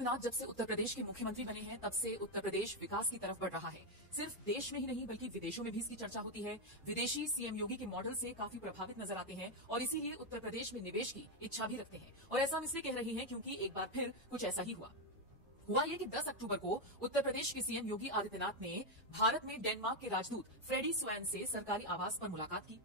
आदित्यनाथ जब से उत्तर प्रदेश के मुख्यमंत्री बने हैं तब से उत्तर प्रदेश विकास की तरफ बढ़ रहा है। सिर्फ देश में ही नहीं बल्कि विदेशों में भी इसकी चर्चा होती है। विदेशी सीएम योगी के मॉडल से काफी प्रभावित नजर आते हैं और इसीलिए उत्तर प्रदेश में निवेश की इच्छा भी रखते हैं। और ऐसा हम इसलिए कह रही हैं क्योंकि एक बार फिर कुछ ऐसा ही हुआ ये कि 10 अक्टूबर को उत्तर प्रदेश के सीएम योगी आदित्यनाथ ने भारत में डेनमार्क के राजदूत फ्रेडी स्वैन से सरकारी आवास पर मुलाकात की।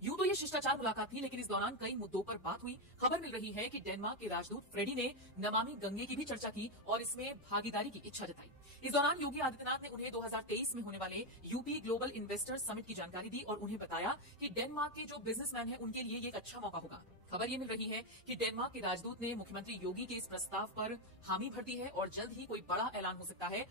यूं तो ये शिष्टाचार मुलाकात थी, लेकिन इस दौरान कई मुद्दों पर बात हुई। खबर मिल रही है कि डेनमार्क के राजदूत फ्रेडी ने नमामि गंगे की भी चर्चा की और इसमें भागीदारी की इच्छा जताई। इस दौरान योगी आदित्यनाथ ने उन्हें 2023 में होने वाले यूपी ग्लोबल इन्वेस्टर्स समिट की जानकारी दी और उन्हें बताया कि डेनमार्क के जो बिजनेसमैन हैं उनके लिए ये एक अच्छा मौका होगा। खबर ये मिल रही है कि डेनमार्क के राजदूत ने मुख्यमंत्री योगी के इस प्रस्ताव पर हामी भर दी है और जल्द ही कोई बड़ा ऐलान हो सकता है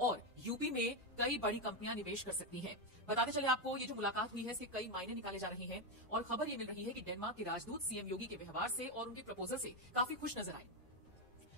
और यूपी में कई बड़ी कंपनियां निवेश कर सकती हैं। बताते चले आपको, ये जो मुलाकात हुई है इसके कई मायने निकाले जा रहे हैं और खबर ये मिल रही है कि डेनमार्क के राजदूत सीएम योगी के व्यवहार से और उनके प्रपोजल से काफी खुश नजर आए।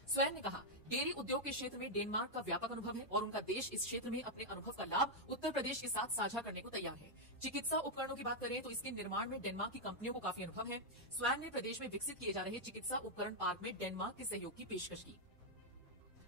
स्वैन ने कहा, डेयरी उद्योग के क्षेत्र में डेनमार्क का व्यापक अनुभव है और उनका देश इस क्षेत्र में अपने अनुभव का लाभ उत्तर प्रदेश के साथ साझा करने को तैयार है। चिकित्सा उपकरणों की बात करें तो इसके निर्माण में डेनमार्क की कंपनियों को काफी अनुभव है। स्वैन ने प्रदेश में विकसित किए जा रहे चिकित्सा उपकरण पार्क में डेनमार्क के सहयोग की पेशकश की।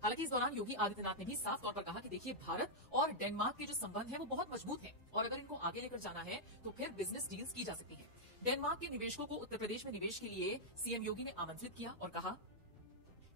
हालांकि इस दौरान योगी आदित्यनाथ ने भी साफ तौर पर कहा कि देखिए, भारत और डेनमार्क के जो संबंध है वो बहुत मजबूत है और अगर इनको आगे लेकर जाना है तो फिर बिजनेस डील्स की जा सकती है। डेनमार्क के निवेशकों को उत्तर प्रदेश में निवेश के लिए सीएम योगी ने आमंत्रित किया और कहा,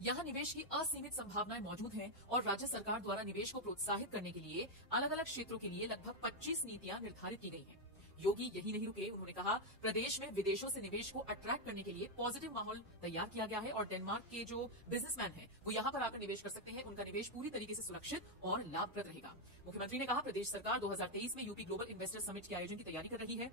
यहाँ निवेश की असीमित संभावनाएं मौजूद हैं और राज्य सरकार द्वारा निवेश को प्रोत्साहित करने के लिए अलग अलग क्षेत्रों के लिए लगभग 25 नीतियां निर्धारित की गई हैं। योगी यही नहीं रुके, उन्होंने कहा प्रदेश में विदेशों से निवेश को अट्रैक्ट करने के लिए पॉजिटिव माहौल तैयार किया गया है और डेनमार्क के जो बिजनेसमैन हैं वो यहाँ पर आकर निवेश कर सकते हैं। उनका निवेश पूरी तरीके से सुरक्षित और लाभप्रद रहेगा। मुख्यमंत्री ने कहा, प्रदेश सरकार 2023 में यूपी ग्लोबल इन्वेस्टर समिट के आयोजन की तैयारी कर रही है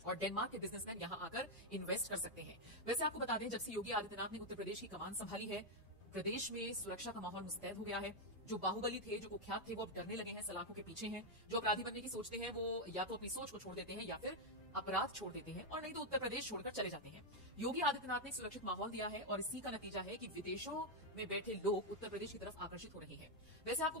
और डेनमार्क के बिजनेसमैन यहाँ आकर इन्वेस्ट कर सकते हैं। वैसे आपको बता दें, जब से योगी आदित्यनाथ ने उत्तर प्रदेश की कमान संभाली है, प्रदेश में सुरक्षा का माहौल मुस्तैद हो गया है। जो बाहुबली थे, जो कुख्यात थे, वो अब डरने लगे हैं, सलाखों के पीछे हैं। जो अपराधी बनने की सोचते हैं वो या तो अपनी सोच को छोड़ देते हैं या फिर अपराध छोड़ देते हैं और नहीं तो उत्तर प्रदेश छोड़कर चले जाते हैं। योगी आदित्यनाथ ने सुरक्षित माहौल दिया है और इसी का नतीजा है कि विदेशों में बैठे लोग उत्तर प्रदेश की तरफ आकर्षित हो रहे हैं। वैसे आपको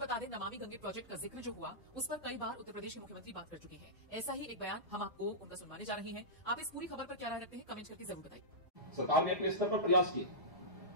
बता दें, नमामि गंगे प्रोजेक्ट का जिक्र जो हुआ उस पर कई बार उत्तर प्रदेश के मुख्यमंत्री बात कर चुके हैं। ऐसा ही एक बयान हम आपको उनका सुनवाने जा रहे हैं। आप इस पूरी खबर पर क्या राय रखते हैं, कमेंट करके जरूर बताइए। सरकार ने अपने स्तर पर प्रयास किए।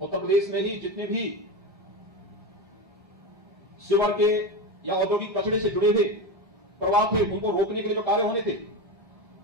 उत्तर प्रदेश में ही जितने भी सीवर के या औद्योगिक कचरे से जुड़े हुए प्रवाह थे उनको रोकने के लिए जो कार्य होने थे,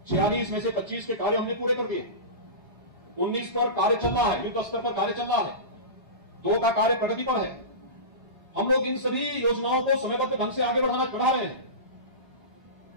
46 में से 25 के कार्य हमने पूरे कर दिए। 19 पर कार्य चल रहा है, युद्ध स्तर पर कार्य चल रहा है। 2 का कार्य प्रगति पर है। हम लोग इन सभी योजनाओं को समयबद्ध ढंग से आगे बढ़ा रहे हैं।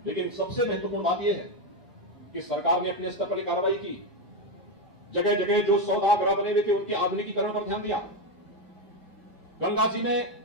लेकिन सबसे महत्वपूर्ण बात यह है कि सरकार ने अपने स्तर पर कार्रवाई की। जगह जगह जो सौदागर बने हुए थे उनके आधुनिकीकरण पर ध्यान दिया। गंगा जी में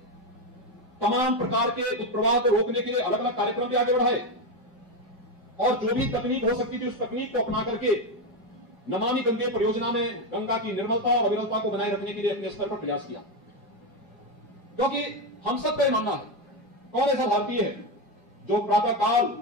तमाम प्रकार के उत्प्रवाह को रोकने के लिए अलग अलग कार्यक्रम भी आगे बढ़ाए और जो भी तकनीक हो सकती थी उस तकनीक को अपना करके नमामि गंगे परियोजना में गंगा की निर्मलता और अविरलता को बनाए रखने के लिए अपने स्तर पर प्रयास किया। क्योंकि हम सबका यह मानना है, कौन ऐसा भारतीय है जो प्रातःकाल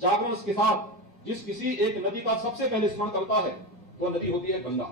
जागरण के साथ जिस किसी एक नदी का सबसे पहले स्मरण करता है, वो नदी होती है गंगा।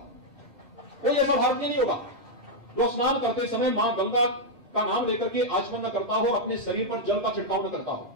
कोई ऐसा भारतीय नहीं होगा जो स्नान करते समय मां गंगा का नाम लेकर के आचमन न करता हो, अपने शरीर पर जल का छिड़काव न करता हो।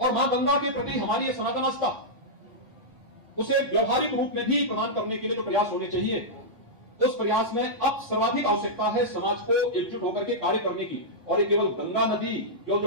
और मां गंगा के प्रति हमारी ये सनातन आस्था, उसे व्यवहारिक रूप में भी प्रदान करने के लिए जो प्रयास होने चाहिए, उस प्रयास में अब सर्वाधिक आवश्यकता है समाज को एकजुट होकर के कार्य करने की। और ये केवल गंगा नदी जो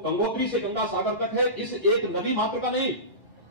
गंगोत्री से गंगा सागर तक है, इस एक नदी मात्र का नहीं,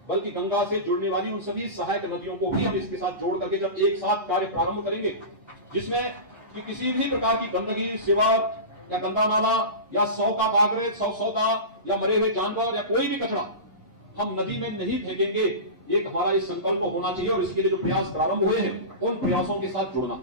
बल्कि गंगा से जुड़ने वाली उन सभी सहायक नदियों को भी हम इसके साथ जोड़ करके जब एक साथ कार्य प्रारंभ करेंगे, जिसमें कि किसी भी प्रकार की गंदगी, सीवर या गंदा नाला या 100 का कागज, 100 का या मरे हुए जानवर या कोई भी कचरा हम नदी में नहीं फेंकेंगे, एक हमारा ये संकल्प होना चाहिए। और इसके लिए जो प्रयास प्रारंभ हुए हैं उन प्रयासों के साथ जुड़ना।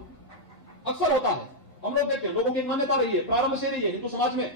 अक्सर होता है, हम लोग देखते हैं, लोगों की मान्यता रही है, प्रारंभ से रही है, हिंदू समाज में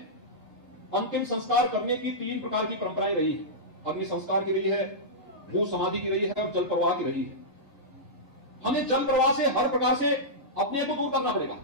अंतिम संस्कार करने की 3 प्रकार की परंपराएं रही है। अग्नि संस्कार की रही है, भू समाधि की रही है और जल प्रवाह की रही है। हमें जल प्रवाह से हर प्रकार से अपने को दूर करना पड़ेगा।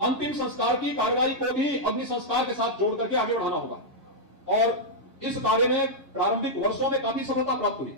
अंतिम संस्कार की कार्रवाई को भी अग्नि संस्कार के साथ जोड़ करके आगे बढ़ाना होगा। और इस कार्य में प्रारंभिक वर्षों में काफी सफलता प्राप्त हुई,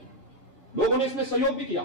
लोगों ने इसमें सहयोग भी किया।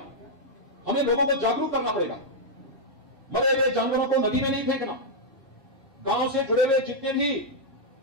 हमें लोगों को जागरूक करना पड़ेगा। मरे हुए जानवरों को नदी में नहीं फेंकना। गांव से जुड़े हुए जितने भी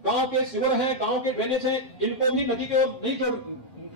गांव के सीवर हैं, गांव के ड्रेनेज हैं, इनको भी नदी के ओर नहीं जोड़,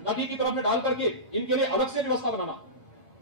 नदी की तरफ में डाल करके इनके लिए अलग से व्यवस्था बनाना।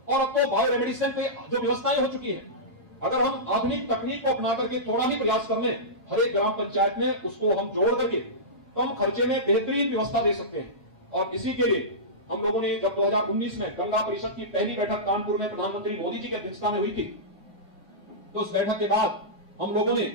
और अब तो बायो रेमेडिएशन पे जो व्यवस्थाएं हो चुकी हैं, अगर हम आधुनिक तकनीक को अपना करके थोड़ा ही प्रयास कर लें, हर एक ग्राम पंचायत में उसको हम जोड़ करके कम खर्चे में बेहतरीन व्यवस्था दे सकते हैं। और इसी के लिए हम लोगों ने जब 2019 में गंगा परिषद की पहली बैठक कानपुर में प्रधानमंत्री मोदी जी की अध्यक्षता में हुई थी, तो उस बैठक के बाद हम लोगों ने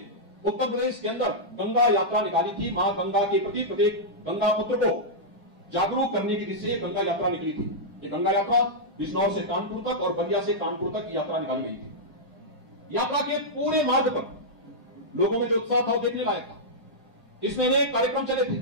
उत्तर प्रदेश के अंदर गंगा यात्रा निकाली थी। मां गंगा के प्रति प्रत्येक गंगा पुत्र को जागरूक करने की दिशा से गंगा यात्रा निकली थी। ये गंगा यात्रा बिजनौर से कानपुर तक और बलिया से कानपुर तक की यात्रा निकाली गई थी। यात्रा के पूरे मार्ग पर लोगों में जो उत्साह था वो देखने लायक था। इसमें अनेक कार्यक्रम चले थे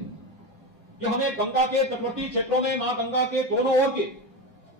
कि हमें गंगा के तटवर्ती क्षेत्रों में मां गंगा के दोनों ओर के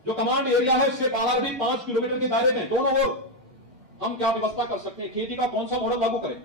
जो कमांड एरिया है उससे बाहर भी 5 किलोमीटर के दायरे में दोनों ओर हम क्या व्यवस्था कर सकते हैं, खेती का कौन सा मॉडल लागू करें,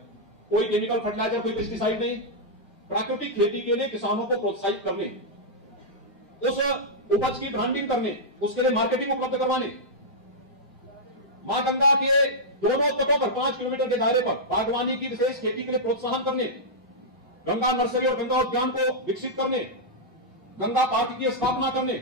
कोई केमिकल फर्टिलाइजर, कोई पेस्टिसाइड नहीं, प्राकृतिक खेती के लिए किसानों को प्रोत्साहित करने, उस उपज की ब्रांडिंग करने, उसके लिए मार्केटिंग उपलब्ध करवाने, मां गंगा के दोनों तटों पर 5 किलोमीटर के दायरे पर बागवानी की विशेष खेती के लिए प्रोत्साहन करने, गंगा नर्सरी और गंगा उद्यान को विकसित करने, गंगा पार्क की स्थापना करने,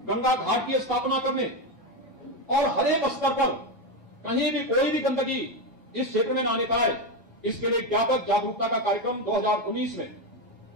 गंगा घाट की स्थापना करने और हर एक स्तर पर कहीं भी कोई भी गंदगी इस क्षेत्र में न आने पाए, इसके लिए व्यापक जागरूकता का कार्यक्रम 2019 में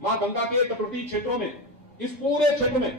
मां गंगा के तटवर्ती क्षेत्रों में, इस पूरे क्षेत्र में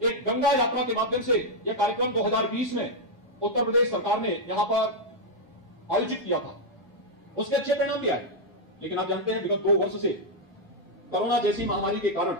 एक गंगा यात्रा के माध्यम से यह कार्यक्रम 2020 में उत्तर प्रदेश सरकार ने यहां पर आयोजित किया था। उसके अच्छे परिणाम भी आए, लेकिन आप जानते हैं विगत 2 वर्ष से कोरोना जैसी महामारी के कारण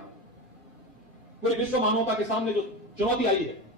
पूरी विश्व मानवता के सामने जो चुनौती आई है